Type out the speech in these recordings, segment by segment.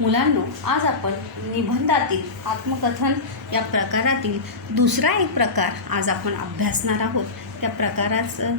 मुलांनो, आज आपण निबंधातील आत्मकथन या प्रकारातील दुसरा एक प्रकार आज आपण अभ्यासणार आहोत. त्या प्रकाराचं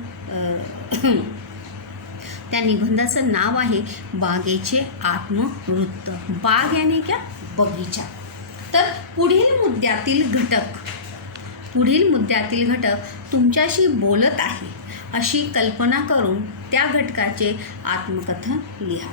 त्या निबंधाचं नाव आहे बागेचे आत्मवृत्त. बाग यानी क्या? बगीचा. तर पुढील मुद्द्यातील घटक तुमच्याशी बोलत आहे अशी कल्पना करून त्या घटकाचे आत्मकथन लिहा.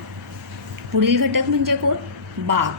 पुढील घटक म्हणजे कोण? बाग.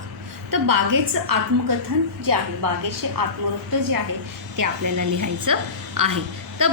तर बागेचं आत्मकथन जे आहे, बागेचे आत्मवृत्त जे आहे ते आपल्याला लिहायचं आहे. तर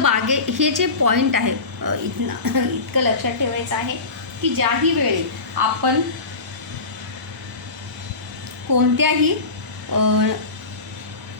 हे जे पॉईंट आहे इतकं लक्षात ठेवायचं आहे की ज्याही वेळी आपण कोणत्याही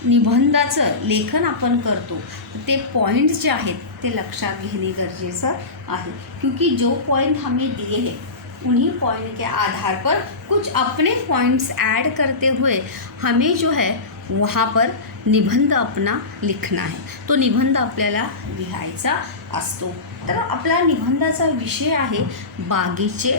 निबंधाचं लेखन आपण करतो ते पॉइंट्स जे आहेत ते लक्षात घेणे गरजेचं आहे, क्योंकि जो पॉइंट हमें दिए हैं उन्हीं पॉइंट के आधार पर कुछ अपने पॉइंट्स ऐड करते हुए हमें जो है वहाँ पर निबंध अपना लिखना है. तो निबंध आपल्याला लिहायचा असतो. तर आपला निबंधाचा विषय आहे बागेचे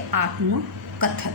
आत्मकथन.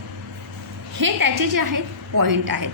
हे त्याचे जे आहेत पॉइंट आहेत.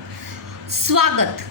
स्वागत.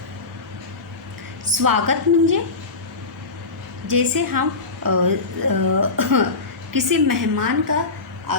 स्वागत म्हणजे जैसे हम किसी मेहमान का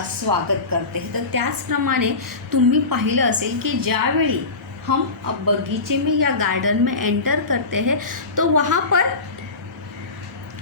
स्वागत करते हैं, तर त्याचप्रमाणे तुम्ही पाहिलं असेल की ज्यावेळी हम बगीचे में या गार्डन में एंटर करते हैं तो वहाँ पर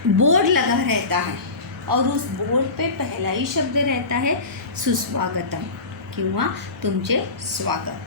बोर्ड लगा रहता है और उस बोर्ड पे पहला ही शब्द रहता है सुस्वागतम किंवा तुमचे स्वागत.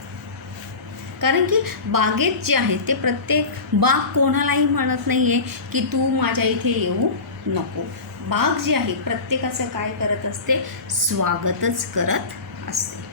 कारण की बागेत जे आहे ते प्रत्येक बाग कोणालाही म्हणत नाही आहे की तू माझ्या इथे येऊ नको. बाग जी आहे प्रत्येकाचं काय करत असते? स्वागतच करत असते.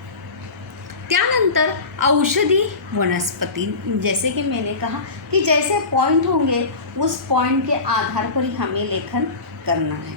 त्यानंतर औषधी वनस्पति, जैसे कि मैंने कहा कि जैसे पॉइंट होंगे उस पॉइंट के आधार पर ही हमें लेखन करना है.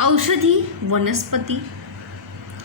औषधी वनस्पती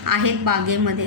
आहेत बागेमध्ये.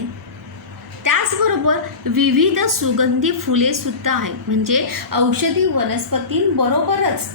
त्याचबरोबर विविध सुगंधी फुले सुद्धा आहेत. म्हणजे औषधी वनस्पतींबरोबरच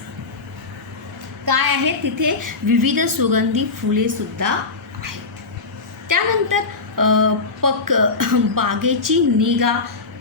काय आहे तिथे विविध सुगंधी फुले सुद्धा आहेत. त्यानंतर बागेची निगा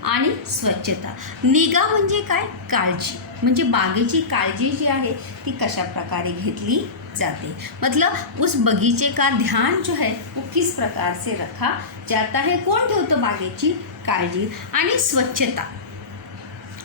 आणि स्वच्छता. निगा म्हणजे काय? काळजी. म्हणजे बागेची काळजी जी आहे ती कशा प्रकारे घेतली जाते, मतलब उस बगीचे का ध्यान जो है वो किस प्रकार से रखा जाता है. कोण ठेवतो बागेची काळजी. आणि स्वच्छता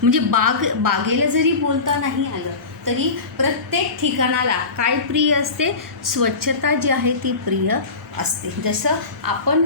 म्हणजे बागेला जरी बोलता नाही आलं तरी प्रत्येक ठिकाणाला काय प्रिय असते? स्वच्छता जी आहे ती प्रिय असते. जसं आपण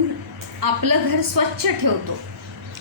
आपलं घर स्वच्छ ठेवतो,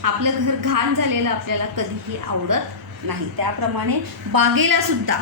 आपलं घर घाण झालेलं आपल्याला कधीही आवडत नाही, त्याप्रमाणे बागेला सुद्धा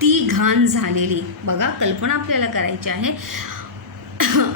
ती घाण झालेली बघा कल्पना आपल्याला करायची आहे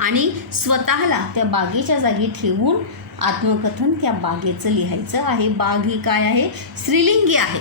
आणि स्वतःला त्या बागेच्या जागी ठेवून आत्मकथन त्या बागेचं लिहायचं आहे. बाग ही काय आहे? स्त्रीलिंगी आहे.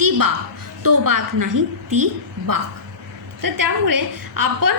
ती बाग, तो बाग नाही, ती बाग. तर त्यामुळे आपण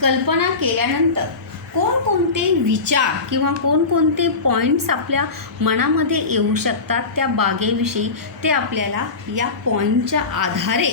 कल्पना केल्यानंतर कोणकोणते विचार किंवा कोणकोणते पॉईंट्स आपल्या मनामध्ये येऊ शकतात त्या बागेविषयी ते आपल्याला या पॉईंटच्या आधारे,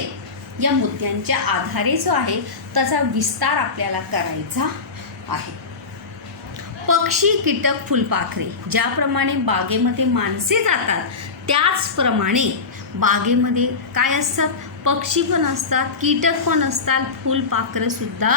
या मुद्द्यांच्या आधारे जो आहे त्याचा विस्तार आपल्याला करायचा आहे. पक्षी, कीटक, फुलपाखरे. ज्याप्रमाणे बागेमध्ये माणसे जातात त्याचप्रमाणे बागेमध्ये काय असतात? पक्षी पण असतात, कीटक पण असतात, फुलपाखरंसुद्धा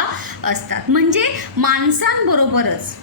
असतात. म्हणजे माणसांबरोबरच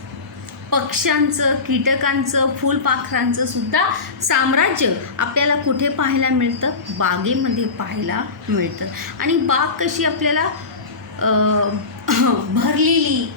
पक्ष्यांचं, कीटकांचं, फुलपाखरांचं सुद्धा साम्राज्य आपल्याला कुठे पाहायला मिळतं? बागेमध्ये पाहायला मिळतं. आणि बाग कशी आपल्याला भरलेली,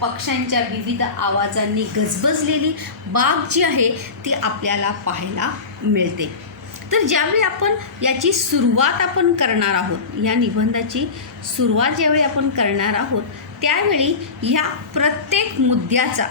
पक्ष्यांच्या विविध आवाजांनी गजबजलेली बाग जी आहे ती आपल्याला पाहायला मिळते. तर ज्यावेळी आपण याची सुरुवात आपण करणार आहोत, या निबंधाची सुरुवात ज्यावेळी आपण करणार आहोत त्यावेळी ह्या प्रत्येक मुद्द्याचा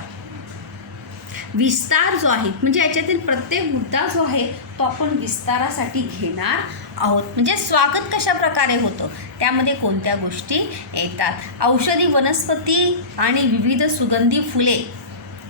विस्तार जो आहे, म्हणजे याच्यातील प्रत्येक मुद्दा जो आहे तो आपण विस्तारासाठी घेणार आहोत. म्हणजे स्वागत कशा प्रकारे होतं, त्यामध्ये कोणत्या गोष्टी येतात, औषधी वनस्पती आणि विविध सुगंधी फुले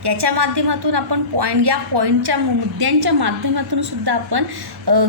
याच्या माध्यमातून आपण या पॉईंटच्या मुद्द्यांच्या माध्यमातून सुद्धा आपण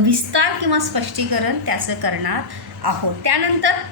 विस्तार किंवा स्पष्टीकरण त्याचं करणार आहोत. त्यानंतर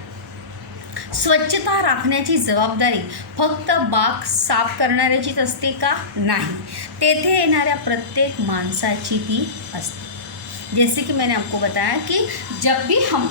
स्वच्छता राखण्याची जबाबदारी फक्त बाग साफ करणाऱ्याचीच असते का? नाही, तेथे येणाऱ्या प्रत्येक माणसाची ती असते। जैसे कि मैंने आपको बताया कि जब भी हम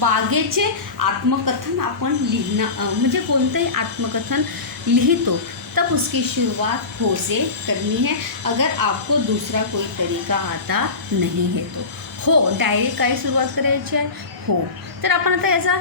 बागेचे आत्मकथन आपण म्हणजे कोणतेही आत्मकथन लिहितो तब उसकी शुरुआत हो से करनी है, अगर आपको दूसरा कोई तरीका आता नहीं है तो। हो, डायरेक्ट काय सुरुवात करायची आहे? हो, तर आपण आता याचा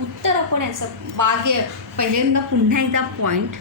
उत्तर आपण याचं पहिल्यांदा पुन्हा एकदा पॉईंट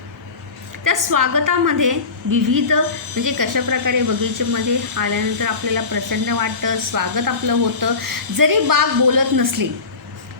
त्या स्वागतामध्ये विविध म्हणजे कशाप्रकारे बगीचेमध्ये आल्यानंतर आपल्याला प्रसन्न वाटतं, स्वागत आपलं होतं। जरी बाग बोलत नसली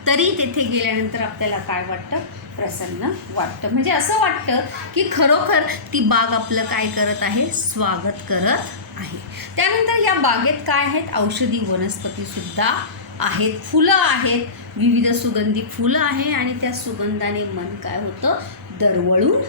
तरी तेथे गेल्यानंतर आपल्याला काय वाटतं? प्रसन्न वाटतं। म्हणजे असं वाटतं की खरोखर ती बाग आपलं काय करत आहे? स्वागत करत आहे। त्यानंतर या बागेत काय आहेत? औषधी वनस्पतीसुद्धा आहेत, फुलं आहेत, विविध सुगंधी फुलं आहे आणि त्या सुगंधाने मन काय होतं? दरवळून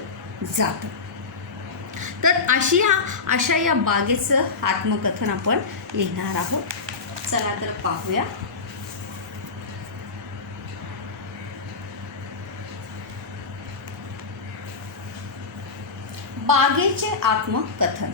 जातं। तर अशा या बागेचं आत्मकथन आपण लिहिणार आहोत। चला तर पाहूया। बागेचे आत्मकथन।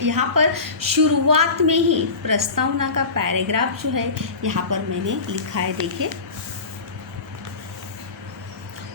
यहाँ पर शुरुआत में ही प्रस्तावना का पैराग्राफ जो है यहाँ पर मैंने लिखा है, देखिए।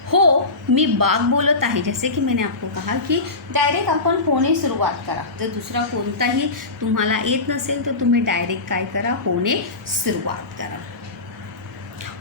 हो, मी बाग बोलत आहे। जैसे की मैंने आपको कहा कि डायरेक्ट आपण होणे सुरुवात करा। जर दुसरा कोणताही तुम्हाला येत नसेल तर तुम्ही डायरेक्ट काय करा? होणे सुरुवात करा।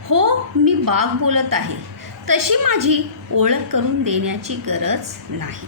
हो, मी बाग बोलत आहे, तशी माझी ओळख करून देण्याची गरज नाही,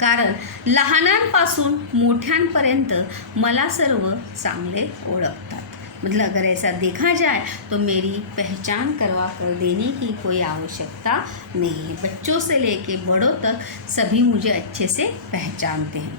कारण लहानांपासून मोठ्यांपर्यंत मला सर्व चांगले ओळखतात। मतलब अगर ऐसा देखा जाए तो मेरी पहचान करवा कर देने की कोई आवश्यकता नहीं है। बच्चों से लेके बड़ों तक सभी मुझे अच्छे से पहचानते हैं।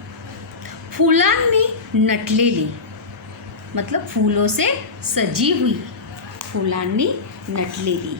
फूलांनी नटलेली मतलब फूलों से सजी हुई, फूलांनी नटलेली।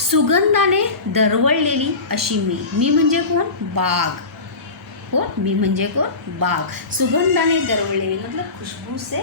सुगंधाने दरवळलेली अशी मी म्हणजे कोण? बाग। कोण? मी म्हणजे कोण? बाग। सुगंधाने दरवळलेली मतलब खुशबू से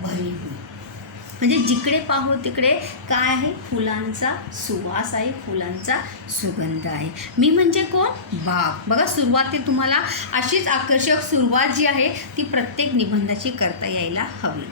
भरी हुई, म्हणजे जिकडे पाहो तिकडे काय आहे? फुलांचा सुवास आहे, फुलांचा सुगंध आहे। मी म्हणजे कोण? बाग। बघा, सुरुवात तुम्हाला अशीच आकर्षक सुरुवात जी आहे ती प्रत्येक निबंधाची करता यायला हवी।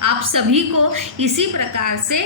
आप सभी को इसी प्रकार से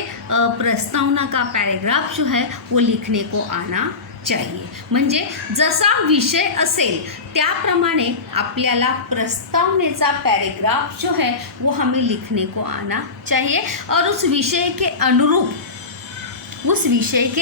प्रस्तावना का पैराग्राफ जो है वो लिखने को आना चाहिए। म्हणजे जसा विषय असेल त्याप्रमाणे आपल्याला प्रस्तावनेचा पैराग्राफ जो है वो हमें लिखने को आना चाहिए, और उस विषय के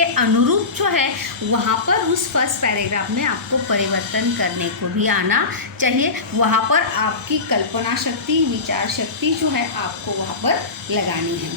अनुरूप जो है वहाँ पर उस फर्स्ट पैराग्राफ में आपको परिवर्तन करने को भी आना चाहिए। वहाँ पर आपकी कल्पना शक्ति, विचार शक्ति जो है आपको वहाँ पर लगानी है।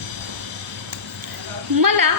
मला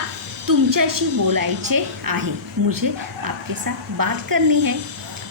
तुमच्याशी बोलायचे आहे, मुझे आपके साथ बात करनी है।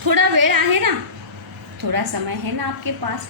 थोड़ा वेळ आहे ना? थोड़ा समय है ना आपके पास?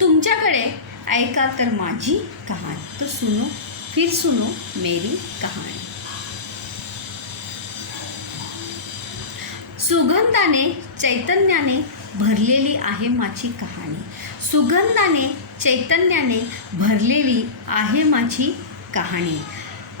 तुमच्याकडे ऐका तर माझी कहाणी, तो सुनो फिर सुनो मेरी कहाणी। सुगंधाने चैतन्याने भरलेली आहे माझी कहाणी, सुगंधाने चैतन्याने भरलेली आहे माझी कहाणी।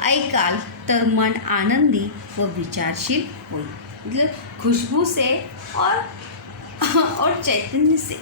ऐकाल तर मन आनंदी व विचारशील होईल। मतलब खुशबू से और चैतन्य से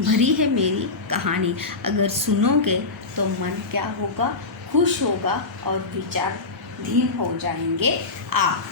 भरी है मेरी कहानी। अगर सुनोगे तो मन क्या होगा? खुश होगा और विचारधीन हो जाएंगे आप।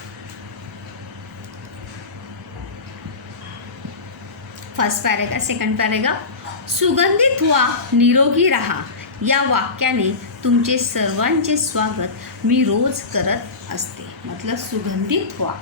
First paragraph, second paragraph. सुगंधित हुआ निरोगी रहा या वाक्याने तुमचे सर्वांचे स्वागत मी रोज करत असते। मतलब सुगंधित हुआ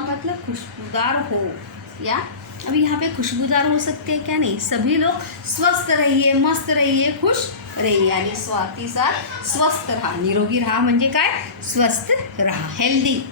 मतलब खुशबूदार हो, या अभी यहाँ पे खुशबूदार हो सकते हैं क्या? नहीं। सभी लोग स्वस्थ रहिए, मस्त रहिए, खुश रहिए, यानी स्वाति साथ स्वस्थ रहा। निरोगी रहा म्हणजे काय? स्वस्थ रहा, हेल्दी।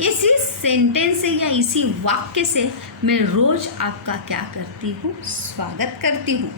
इसी सेंटेंस से या इसी वाक्य से मैं रोज आपका क्या करती हूँ? स्वागत करती हूँ।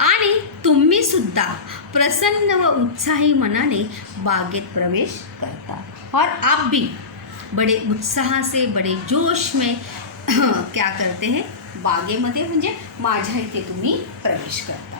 आणि तुम्ही सुद्धा प्रसन्न व उत्साही मनाने बागेत प्रवेश करता, और आप भी बड़े उत्साह से, बड़े जोश में क्या करते हैं? बागेमध्ये म्हणजे माझ्या इथे तुम्ही प्रवेश करता।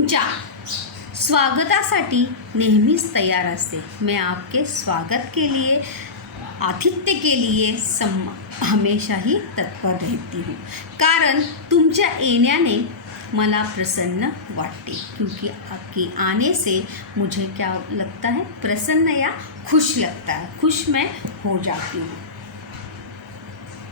तुमच्या स्वागतासाठी नेहमीच तैयार असते. मैं आपके स्वागत के लिए, आतिथ्य के लिए हमेशा ही तत्पर रहती हूँ. कारण तुमच्या येण्याने मला प्रसन्न वाटते. क्योंकि आपके आने से मुझे क्या लगता है, प्रसन्न या खुश लगता है. खुश मैं हो जाती हूँ.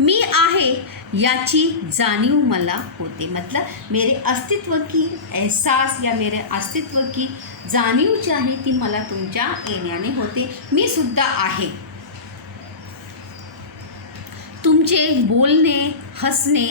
मी आहे याची जाणीव मला होते. मतलब मेरे अस्तित्व की एहसास या मेरे अस्तित्व की जाणीव जी आहे ती मला तुमच्या येण्याने होते. मी सुद्धा आहे. तुमचे बोलणे, हसणे,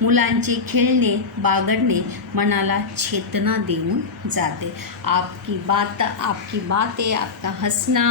मुलांचे खेळणे, बागडणे मनाला चेतना देऊन जाते. आपकी बातें, आपका हंसना,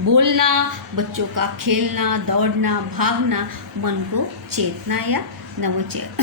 बोलना, बच्चों का खेलना, दौड़ना, भागना मन को चेतना या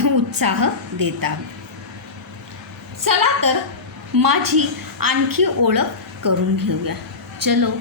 उत्साह देता. चला तर माझी आणखी ओळख करून घेऊया. चलो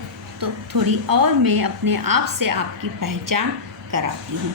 तो थोड़ी और मैं अपने आप से आपकी पहचान कराती हूँ.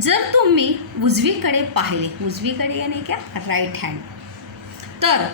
जर तुम्ही उजवीकडे पाहिले, उजवीकडे यानी क्या, राइट हँड, तर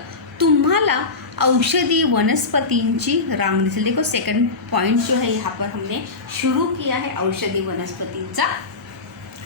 तुम्हाला औषधी वनस्पतींची रांग दिसेल. देखो सेकंड पॉइंट जो है यहाँ पर हमने शुरू किया है औषधी वनस्पतींचा.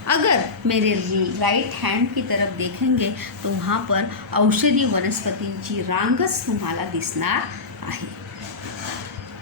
अगर मेरे राइट हैंड की तरफ देखेंगे तो वहाँ पर औषधी वनस्पतींची रांगच तुम्हाला दिसणार आहे.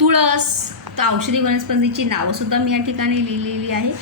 तुळस, तर औषधी वनस्पतींची नावंसुद्धा मी या ठिकाणी लिहिलेली आहे.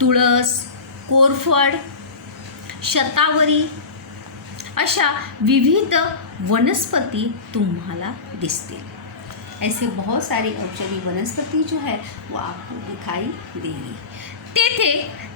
तुळस, कोरफड, शतावरी अशा विविध वनस्पति तुम्हाला दिसतील. ऐसे बहुत सारी औषधी वनस्पति जो है वो आपको दिखाई देगी. तेथे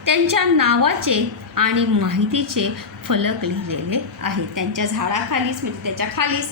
त्यांच्या नावाचे आणि माहितीचे फलक लिहिलेले आहेत. त्यांच्या झाडाखालीच म्हणजे त्याच्या खालीच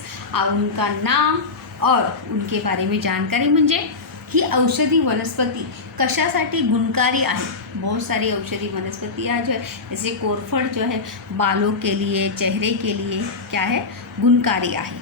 उनका नाम और उनके बारे में जानकारी. म्हणजे ही औषधी वनस्पति कशासाठी गुणकारी आहे. बहुत सारी औषधी वनस्पतियाँ जो है जैसे कोरफड जो है बालों के लिए, चेहरे के लिए क्या है, गुणकारी आहे.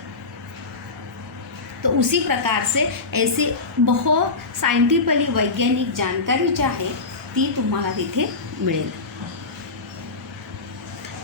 तो उसी प्रकार से ऐसे बहुत सायंटिफिकली वैज्ञानिक जानकारी जी आहे ती तुम्हाला तिथे मिळेल.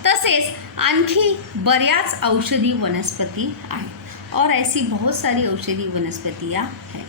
तसेच आणखी बऱ्याच औषधी वनस्पति आहेत और ऐसी बहुत सारी औषधी वनस्पतियाँ हैं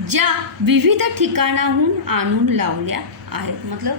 ज्या विविध ठिकाणाहून आणून लावल्या आहेत. मतलब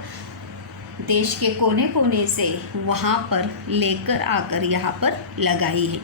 देश के कोने कोने से वहाँ पर लेकर आकर यहाँ पर लगाई है.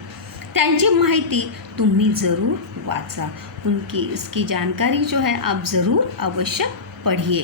त्यांची माहिती तुम्ही ज़रूर वाचा. इसकी जानकारी जो है आप ज़रूर अवश्य पढ़िए.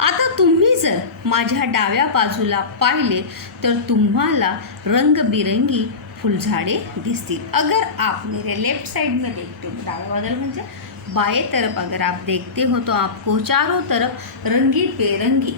आता तुम्ही जर माझ्या डाव्या बाजूला पाहिले तर तुम्हाला रंगबिरंगी फुलझाड़े दिसतील. अगर आप मेरे लेफ्ट साइड में देखते हो, डाव्या बाजूला म्हणजे बाएं तरफ अगर आप देखते हो तो आपको चारों तरफ रंगी बेरंगी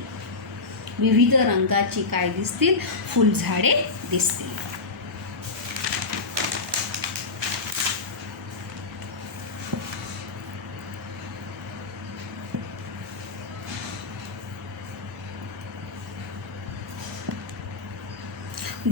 विविध रंगाची काय दिसतील, फुलझाडे दिसतील.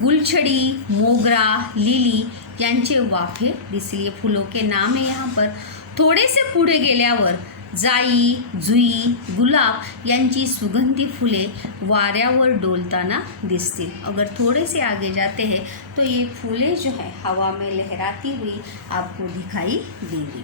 गुलछड़ी, मोगरा, लिली यांचे वाफे दिसली. फूलों के नाम है यहाँ पर. थोड़े से पुढे गेल्यावर जाई, जुई, गुलाब यांची सुगंधी फुले वाऱ्यावर डोलताना दिसतील. अगर थोड़े से आगे जाते हैं तो ये फूलें जो है हवा में लहराती हुई आपको दिखाई देगी.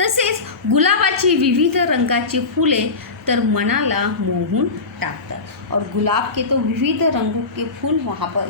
तसेच गुलाबाची विविध रंगाची फुले तर मनाला मोहून टाकतात. और गुलाब के तो विविध रंगों के फूल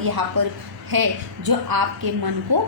यहाँ पर है जो आपके मन को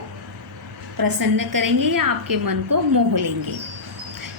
प्रसन्न करेंगे या आपके मन को मोह लेंगे.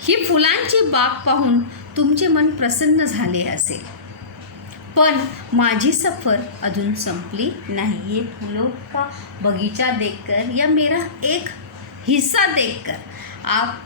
ही फुलांची बाग पाहून तुमचे मन प्रसन्न झाले असेल. पण माझी सफ़र अजून संपली नहीं. ये फूलों का बगीचा देखकर या मेरा एक हिस्सा देखकर आप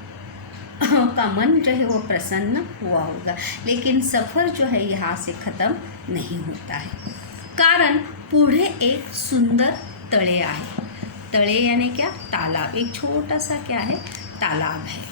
का मन जो है वो प्रसन्न हुआ होगा. लेकिन सफ़र जो है यहाँ से ख़त्म नहीं होता है. कारण पुढे एक सुंदर तळे आहे. तळे यानी क्या, तालाब. एक छोटा सा क्या है, तालाब है.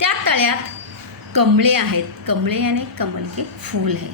त्या तळ्यात कमळे आहेत. कमळे यानी कमल के फूल है.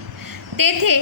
तेथे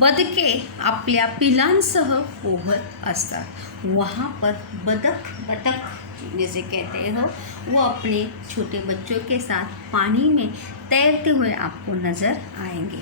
बदके आपल्या पिलांसह पोहत असतात. वहाँ पर बतख जैसे कहते हो वो अपने छोटे बच्चों के साथ पानी में तैरते हुए आपको नज़र आएंगे.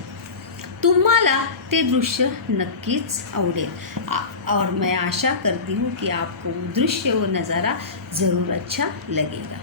तुम्हाला ते दृश्य नक्कीच आवडेल और मैं आशा करती हूँ कि आपको वो दृश्य वो नज़ारा ज़रूर अच्छा लगेगा।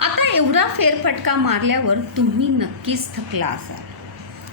आता एवढा फेरफटका मारल्यावर तुम्ही नक्कीच थकला असाल।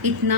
इतना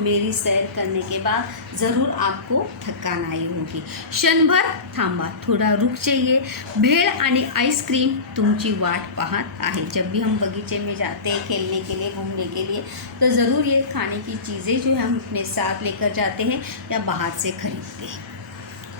मेरी सैर करने के बाद ज़रूर आपको थकान आई होगी। क्षणभर थांबा, थोड़ा रुक जाइए। भेळ आणि आइसक्रीम तुमची वाट पाहत आहे। जब भी हम बगीचे में जाते हैं खेलने के लिए, घूमने के लिए, तो ज़रूर ये खाने की चीज़ें जो है हम अपने साथ लेकर जाते हैं या बाहर से खरीदते हैं।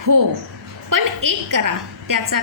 हो, पण एक करा, त्याचा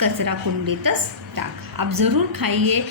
कचरा कुंडीतच टाका। आप ज़रूर खाइए,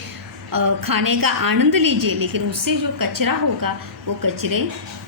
खाने का आनंद लीजिए, लेकिन उससे जो कचरा होगा वो कचरे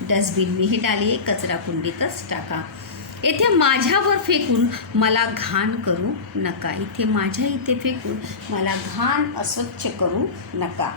डस्टबिन में ही डालिए, कचरा कुंडीतच टाका। इथे माझ्यावर फेकून मला घाण करू नका। इथे माझ्या इथे फेकून मला घाण अस्वच्छ करू नका।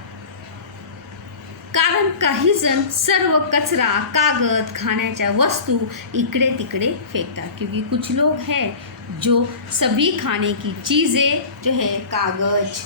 कारण काही जण सर्व कचरा, कागद, खाण्याच्या वस्तू इकडे तिकडे फेंकतात, क्योंकि कुछ लोग हैं जो सभी खाने की चीज़ें जो है, कागज,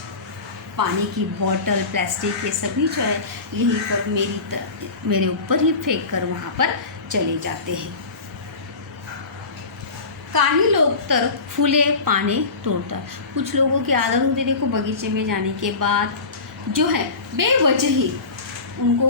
पानी की बोतल, प्लास्टिक, ये सभी जो है यहीं पर मेरे ऊपर ही फेंक कर वहाँ पर चले जाते हैं। काही लोग तर फूले पाने तोड़ता। कुछ लोगों की आदत होती है, देखो बगीचे में जाने के बाद जो है बेवजह ही उनको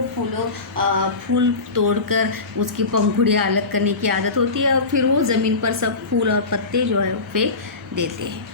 फूल तोड़कर उसकी पंखुड़ियाँ अलग करने की आदत होती है और फिर वो ज़मीन पर सब फूल और पत्ते जो है फेंक देते हैं।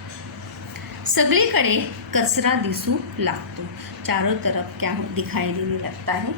सगळीकडे कचरा दिसू लागतो, चारों तरफ क्या दिखाई देने लगता है,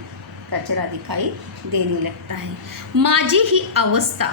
कचरा दिखाई देने लगता है। माझी ही अवस्था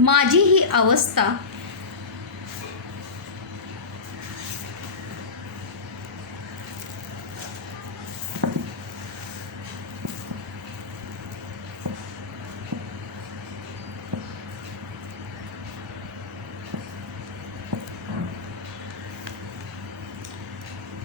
माझी ही अवस्था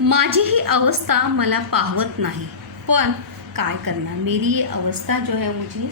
माझी ही अवस्था मला पाहवत नाही, पण काय करना, मेरी ये अवस्था जो है मुझे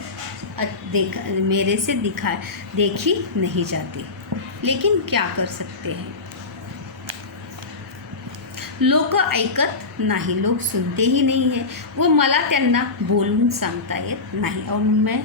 मेरे से देखी नहीं जाती, लेकिन क्या कर सकते हैं। लोक ऐकत नाही, लोग सुनते ही नहीं है, वो मला त्यांना बोलून सांगता येत नाही और मैं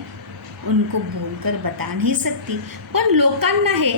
उनको बोलकर बता नहीं सकती, पण लोकांना हे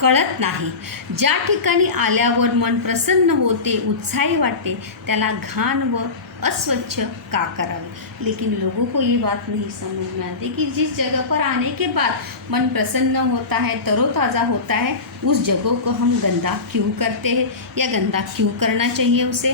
कळत नाही। ज्या ठिकाणी आल्यावर मन प्रसन्न होते, उत्साही वाटते, त्याला घाण व अस्वच्छ का करावे। लेकिन लोगों को ये बात नहीं समझ में आती कि जिस जगह पर आने के बाद मन प्रसन्न होता है, तरोताज़ा होता है, उस जगह को हम गंदा क्यों करते हैं या गंदा क्यों करना चाहिए उसे।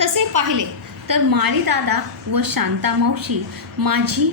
तसे पाहिले तर माळीदादा व शांता मावशी माझी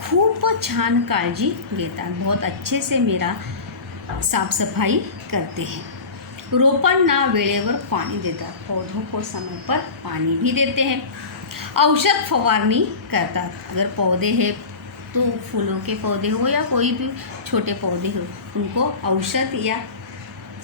खूप छान काळजी घेतात, बहुत अच्छे से मेरा साफ सफाई करते हैं। रोपांना वेळेवर पानी देतात, पौधों को समय पर पानी भी देते हैं। औषध फवारणी करतात, अगर पौधे हैं तो फूलों के पौधे हो या कोई भी छोटे पौधे हो, उनको औषध या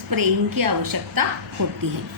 स्प्रेइंग की आवश्यकता होती है।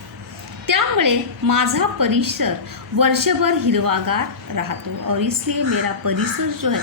त्यामुळे माझा परिसर वर्षभर हिरवागार रहता और इसलिए मेरा परिसर जो है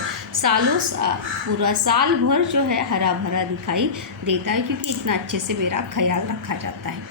पूरा साल भर जो है हरा भरा दिखाई देता है, क्योंकि इतना अच्छे से मेरा ख्याल रखा जाता है।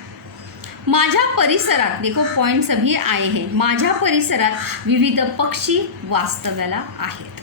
माझ्या परिसरात, देखो पॉइंट सभी आए हैं, माझ्या परिसरात विविध पक्षी वास्तव्याला आहेत।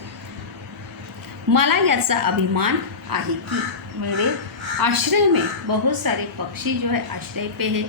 मला याचा अभिमान आहे कि मेरे आश्रय में बहुत सारे पक्षी जो है आश्रय पे है,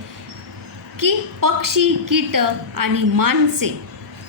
की पक्षी, कीटक आणि माणसे,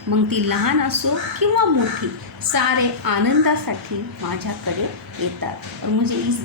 मग ती लहान असो किंवा मोठी, सारे आनंदासाठी माझ्याकडे येतात। और मुझे इस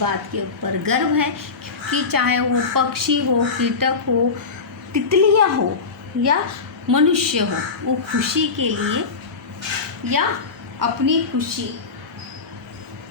बात के ऊपर गर्व है कि चाहे वो पक्षी हो, कीटक हो, तितलियाँ हो या मनुष्य हो, वो खुशी के लिए या अपनी खुशी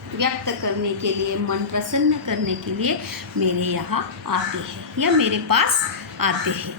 व्यक्त करने के लिए, मन प्रसन्न करने के लिए मेरे यहाँ आते हैं या मेरे पास आते हैं।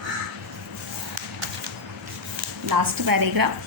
Last paragraph.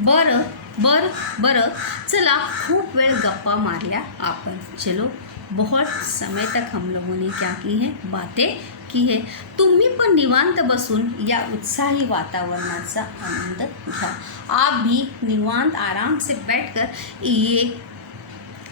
बरं, बरं चला, खूप वेळ गप्पा मारल्या आपण, चलो बहुत समय तक हम लोगों ने क्या की है, बातें की है। तुम्ही पण निवांत बसून या उत्साही वातावरणाचा आनंद घ्या। आप भी निवांत आराम से बैठकर ये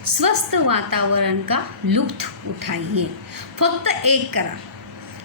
स्वस्थ वातावरण का लुत्फ उठाइए। फक्त एक करा,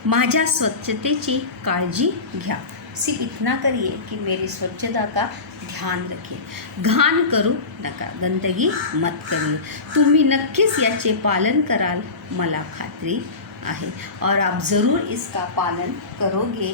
माझ्या स्वच्छतेची काळजी घ्या। सिर्फ इतना करिए कि मेरी स्वच्छता का ध्यान रखिए, घाण करू नका, गंदगी मत करिए। तुम्ही नक्कीच याचे पालन कराल, मला खात्री आहे, और आप ज़रूर इसका पालन करोगे।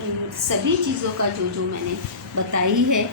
इन सभी चीज़ों का जो मैंने बताई है,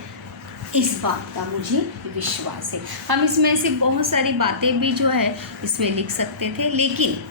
इस बात का मुझे विश्वास है। हम इसमें से बहुत सारी बातें भी जो है इसमें लिख सकते थे, लेकिन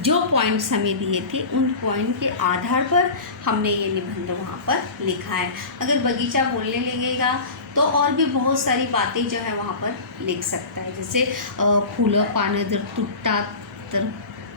जो पॉइंट्स हमें दिए थे उन पॉइंट के आधार पर हमने ये निबंध वहाँ पर लिखा है। अगर बगीचा बोलने लगेगा तो और भी बहुत सारी बातें जो है वहाँ पर लिख सकता है, जसे फुलं पानं जर तुटतात तर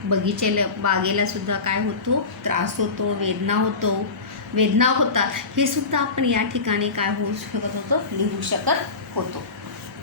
बागेला सुद्धा काय होतो, त्रास होतो, वेदना होतात, हे सुद्धा आपण या ठिकाणी काय होऊ शकत होतो, लिहू शकत होतो।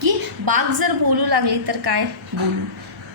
की बाग जर बोलू लागली तर काय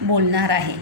बोलणार आहे,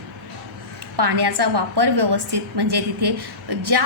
पाण्याचा वापर व्यवस्थित, म्हणजे तिथे ज्या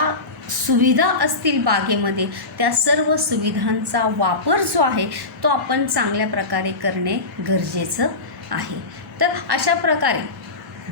सुविधा असतील बागेमध्ये त्या सर्व सुविधांचा वापर जो आहे तो आपण चांगल्या प्रकारे करणे गरजेचं आहे। तर अशा प्रकारे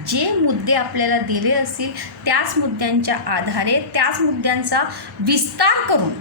जे मुद्दे आपल्याला दिले असतील त्याच मुद्द्यांच्या आधारे, त्याच मुद्द्यांचा विस्तार करून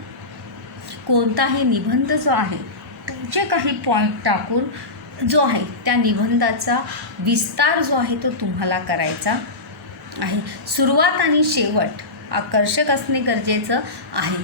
कोणताही निबंध जो आहे तुमचे काही पॉईंट टाकून जो आहे त्या निबंधाचा विस्तार जो आहे तो तुम्हाला करायचा आहे। सुरुवात आणि शेवट आकर्षक असणे गरजेचं आहे,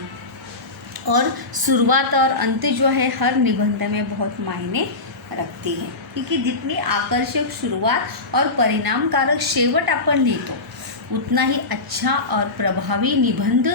और शुरुआत और अंत जो है हर निबंध में बहुत मायने रखती है, क्योंकि जितनी आकर्षक शुरुआत और परिणामकारक शेवट अपन लिखो उतना ही अच्छा और प्रभावी निबंध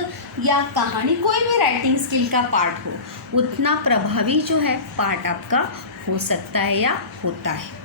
या कहानी, कोई भी राइटिंग स्किल का पार्ट हो, उतना प्रभावी जो है पार्ट आपका हो सकता है या होता है।